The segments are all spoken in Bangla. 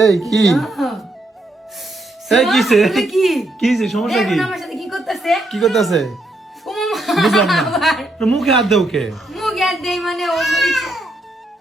এই কি এই কিছে কিছে সমস্যা কি আমার সাথে কি করতেছে কি করতেছে বুঝলাম না মুখে হাত দাও কে মুখে হাত দেই মানে ও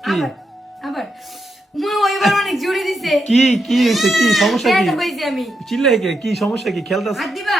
কি আবার ওইবার অনেক জোরে দিছে কি কি হইছে কি সমস্যা কি খেলতে কইছি আমি চিল্লাই কে কি সমস্যা কি খেলতাছ হাত দিবা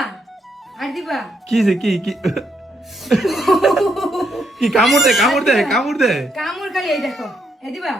কি যে কি কি কি কামড় দে কামড় খালি এই দেখো এই দিবা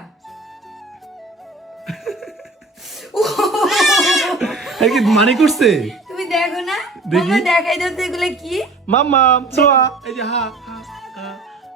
এই কি মানি করছে তুমি দেখো না দেখি। মামা দেখাই দাও তো এগুলো কি মাম্মা সোয়া এই যে হা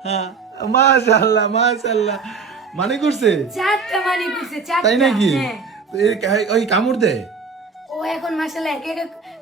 হা মাশাআল্লাহ মানি করছে চারটা মানি করছে চারটা তাই নাকি হ্যাঁ। তো ওই কামড় দে ও এখন মাশাআল্লাহ এক এক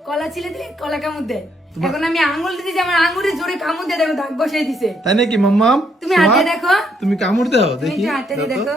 কলা ছিলে দিলে কলা কামড় দেয় এখন আমি আঙ্গুল দিতেছি আমার আঙ্গুলে জোরে কামড় দিয়ে দেখো দাগ বসাই দিছে তাই নাকি মাম্মা তুমি হাতে দেখো তুমি কামড় দাও তুমি দেখি একটু হাতে দিয়ে দাও তো। দেখো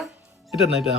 এটা না এটা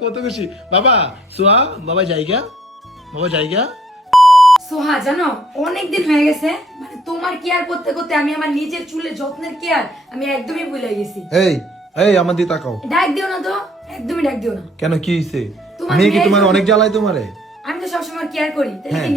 কত খুশি বাবা সোয়া বাবা জায়গা সোহা জানো অনেকদিন হয়ে গেছে মানে তোমার কেয়ার করতে করতে আমি আমার নিজের চুলের যত্নের কেয়ার আমি একদমই ভুলে গেছি এই আমার দিকে তাকাও ডাক দিও না তো একদমই ডাক দিও না কেন কি হইছে তোমার মেয়ে কি মেয়ে তোমার শুধু- অনেক জ্বালায় তোমারে আমি তো সবসময় কেয়ার করি তাহলে কি হ্যাঁ।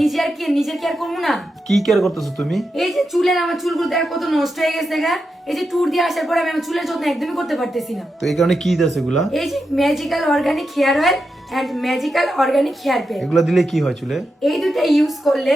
নিজের কেয়ার করবো না কি কেয়ার করতেছো তুমি এই যে চুলের আমার চুলগুলো দেখা কত নষ্ট হয়ে গেছে দেখা এই যে ট্যুর দিয়ে আসার পরে আমি আমার চুলের যত্ন একদমই করতে পারতেছি না তো এই কারণে কি দিতেছে এগুলা এই যে magical organic hair oil and magical organic hair pack এগুলা দিলে কি হয় চুলে এই দুটো ইউজ করলে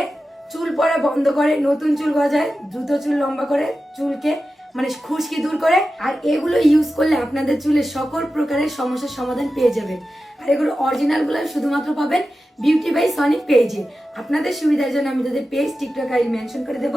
চুল পড়া বন্ধ করে নতুন চুল গজায় দ্রুত চুল লম্বা করে চুলকে মানে খুশকি দূর করে আর এগুলো ইউজ করলে আপনাদের চুলের সকল প্রকারের সমস্যার সমাধান পেয়ে যাবেন আর এগুলো অরিজিনাল গুলো শুধুমাত্র পাবেন বিউটি বাই সনি পেজে আপনাদের সুবিধার জন্য আমি তাদের পেজ টিকটক আইডি মেনশন করে দেব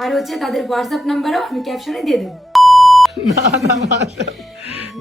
আর হচ্ছে তাদের হোয়াটসঅ্যাপ নাম্বারও আমি ক্যাপশনে দিয়ে দেবো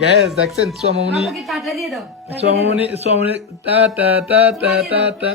গ্যাস দেখছেন সোমামনি আমাকে টাটা দিয়ে দাও সোমামনি টা টা টা টা টা টা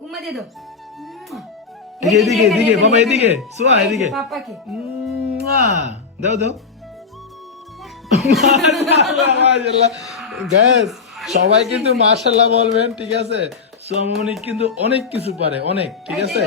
উম্মা দিয়ে দাও এদিকে বাবা এদিকে সোয়া এদিকে পাপাকে দাও মাশাআল্লাহ গ্যাস সবাই কিন্তু মাশাআল্লাহ বলবেন ঠিক আছে সোমামনি কিন্তু অনেক কিছু পারে অনেক ঠিক আছে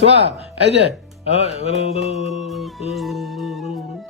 সোয়া এই যে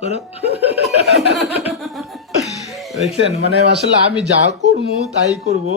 করো দেখছেন মানে মাশাআল্লাহ আমি যা করবো তাই করব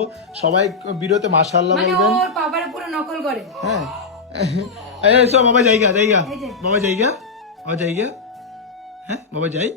সবাই ভিডিওতে মাশাআল্লাহ মানে বলবেন ওর বাবার পুরো নকল করে হ্যাঁ এই সব বাবা জায়গা এই যে। বাবা জায়গা হ্যাঁ বাবা যাই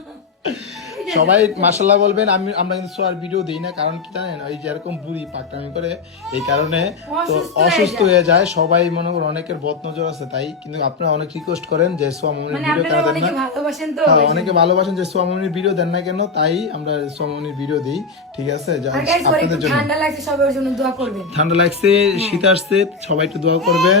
সবাই মাশাআল্লাহ বলবেন আমরা কিন্তু সোয়ার ভিডিও দেই না কারণ কি জানেন ওই যে এরকম বুড়ি পাকটামি করে এই কারণে তো অসুস্থ হয়ে যায় সবাই মনে করেন অনেকের বদ নজর আছে তাই কিন্তু আপনারা অনেক রিকোয়েস্ট করেন যে সোয়া মমির মানে ভিডিও আপনারা কেন দেন অনেকে না ভালোবাসেন তো হ্যাঁ অনেকে ভালোবাসেন যে সোয়া মমির ভিডিও দেন না কেন তাই আমরা সোয়া মমির ভিডিও দেই ঠিক আছে আর গাইস ওর একটু আপনাদের জন্য ঠান্ডা লাগছে সবার জন্য দোয়া করবেন ঠান্ডা লাগছে শীত আসছে সবাই একটু দোয়া করবেন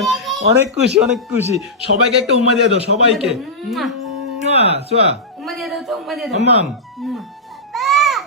অনেক খুশি সবাইকে একটা উম্মা দিয়ে দাও সবাইকে সোয়া উম্মা দিয়ে দাও তো উম্মা দিয়ে দাও মাম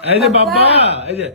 এই যে বাবা এই যে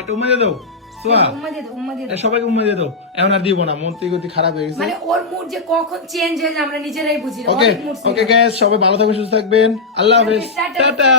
একটা উম্মা দিয়ে দাও সোয়া উম্মা দিয়ে দাও সবাইকে উম্মা দিয়ে দাও এখন আর দিব না মন থেকে গতি খারাপ হয়ে গেছে মানে ওর মুড যে কখন চেঞ্জ হয়ে যায় আমরা নিজেরাই বুঝি না ওকে অনেক mood ওকে swing। গাইস সবাই ভালো থাকবেন সুস্থ থাকবেন আল্লাহ হাফেজ টাটা।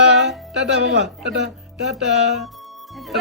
টাটা বাবা টাটা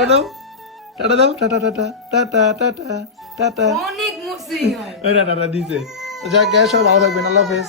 দাও টাটা অনেক মুড সুইং হয় টাটা দিছে তো যাক গাইস সবাই ভালো থাকবেন আল্লাহ হাফেজ